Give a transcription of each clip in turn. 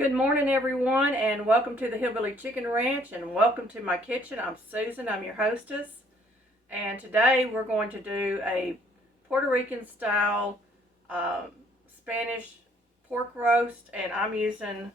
Good morning, everyone, and welcome to the Hillbilly Chicken Ranch, and welcome to my kitchen. I'm Susan, I'm your hostess, and today we're going to do a Puerto Rican style Spanish pork roast, and I'm using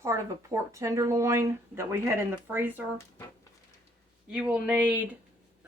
part of a pork tenderloin that we had in the freezer. You will need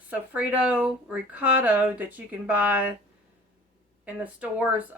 sofrito ricotta that you can buy in the stores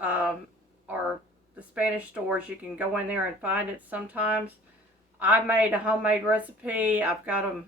or the Spanish stores. You can go in there and find it sometimes. I made a homemade recipe. I've got them,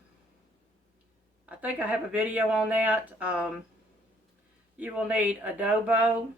I think I have a video on that. You will need adobo,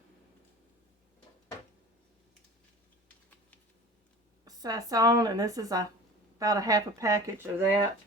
sazon, and this is about a half a package of that,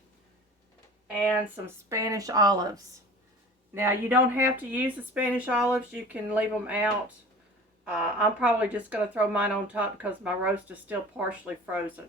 and some Spanish olives. Now, you don't have to use the Spanish olives. You can leave them out. I'm probably just going to throw mine on top because my roast is still partially frozen.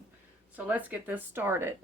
So let's get this started.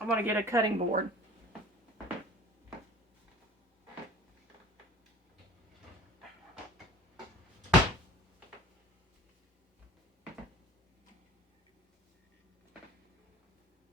I'm going to get a cutting board.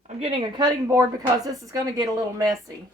I'm getting a cutting board because this is going to get a little messy.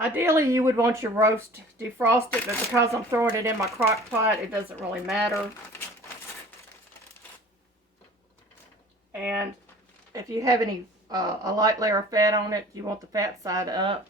Ideally, you would want your roast defrosted, but because I'm throwing it in my crock pot, it doesn't really matter. And if you have any a light layer of fat on it, you want the fat side up.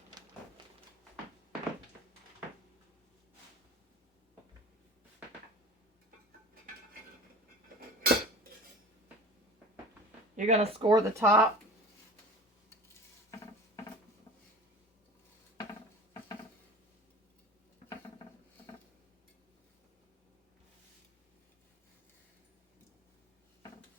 You're going to score the top.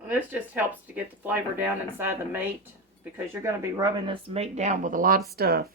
And this just helps to get the flavor down inside the meat because you're going to be rubbing this meat down with a lot of stuff.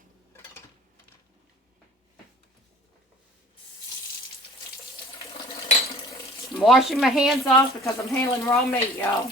I'm washing my hands off because I'm handling raw meat, y'all.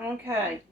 Okay,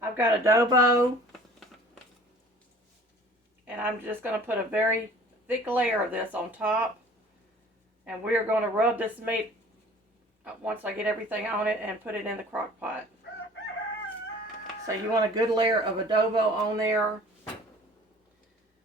I've got adobo, and I'm just going to put a very thick layer of this on top, and we are going to rub this meat once I get everything on it and put it in the crock pot. So you want a good layer of adobo on there.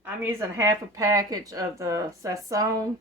I'm using half a package of the sazon.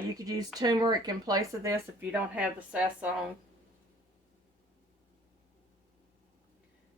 You could use turmeric in place of this if you don't have the sazon.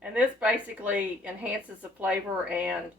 And this basically enhances the flavor and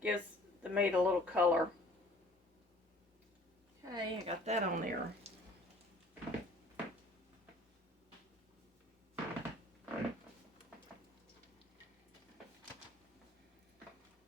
gives the meat a little color. Okay, I got that on there.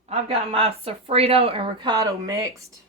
I've got my sofrito and ricotta mixed.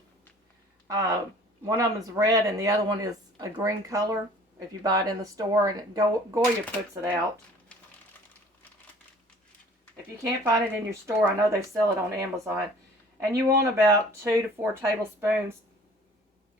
One of them is red and the other one is a green color if you buy it in the store, and Goya puts it out. If you can't find it in your store, I know they sell it on Amazon. And you want about 2 to 4 tablespoons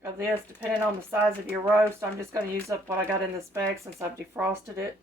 of this, depending on the size of your roast. I'm just going to use up what I got in this bag since I've defrosted it.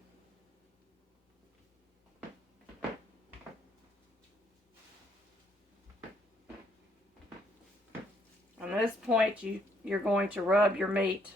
At this point, you're going to rub your meat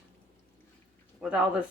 with all this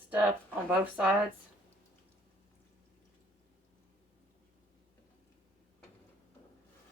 stuff on both sides.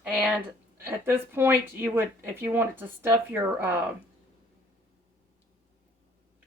And at this point, you would, if you wanted to stuff your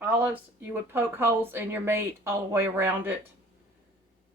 olives, you would poke holes in your meat all the way around it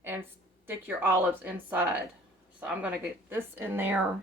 and stick your olives inside. So I'm going to get this in there.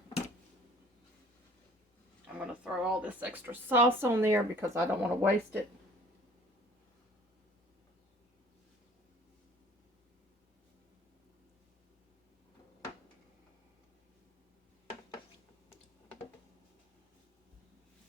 I'm going to throw all this extra sauce on there because I don't want to waste it.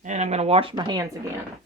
And I'm going to wash my hands again.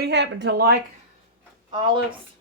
we happen to like olives.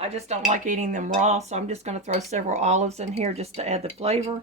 I just don't like eating them raw, so I'm just going to throw several olives in here just to add the flavor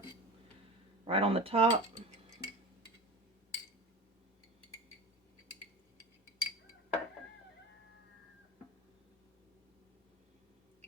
right on the top.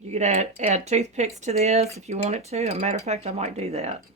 You could add toothpicks to this if you wanted to. As a matter of fact, I might do that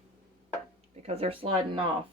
because they're sliding off.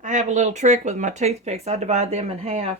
I have a little trick with my toothpicks. I divide them in half.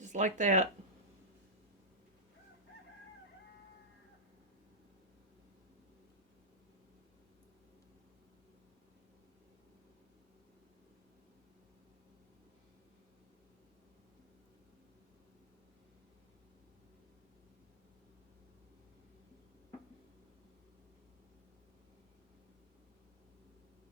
Just like that.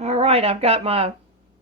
Alright, I've got my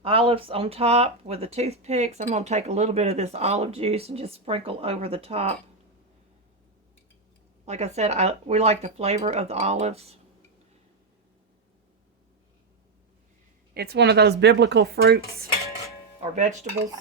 olives on top with the toothpicks. I'm going to take a little bit of this olive juice and just sprinkle over the top. Like I said, we like the flavor of the olives. It's one of those biblical fruits or vegetables.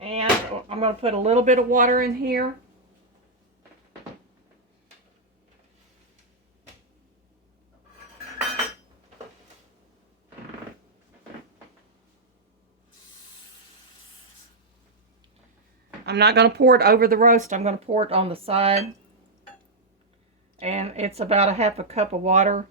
And I'm going to put a little bit of water in here. I'm not going to pour it over the roast. I'm going to pour it on the side. And it's about a half a cup of water.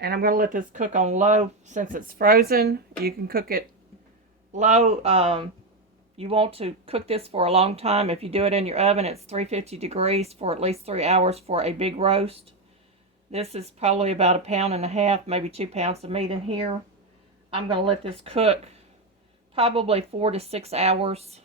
And I'm going to let this cook on low. Since it's frozen, you can cook it low. You want to cook this for a long time. If you do it in your oven, it's 350 degrees for at least 3 hours for a big roast. This is probably about 1.5 pounds, maybe 2 pounds of meat in here. I'm going to let this cook probably 4 to 6 hours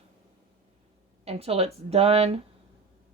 until it's done,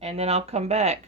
and then I'll come back.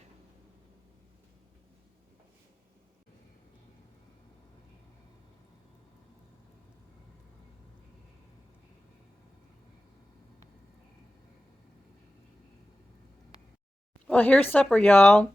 Well, here's supper, y'all.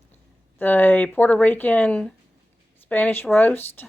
The Puerto Rican Spanish roast,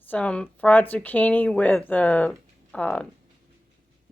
some fried zucchini with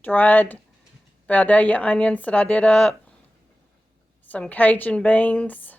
dried Valdelia onions that I did up, some Cajun beans,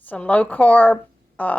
some low-carb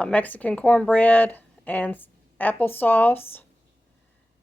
Mexican cornbread, and applesauce.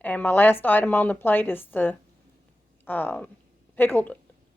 And my last item on the plate is the pickled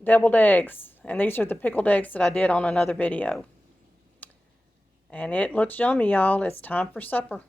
deviled eggs. And these are the pickled eggs that I did on another video. And it looks yummy, y'all. It's time for supper.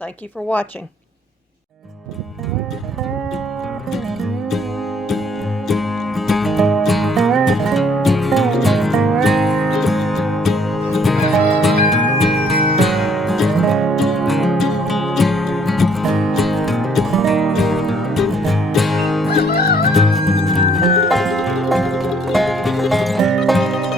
Thank you for watching.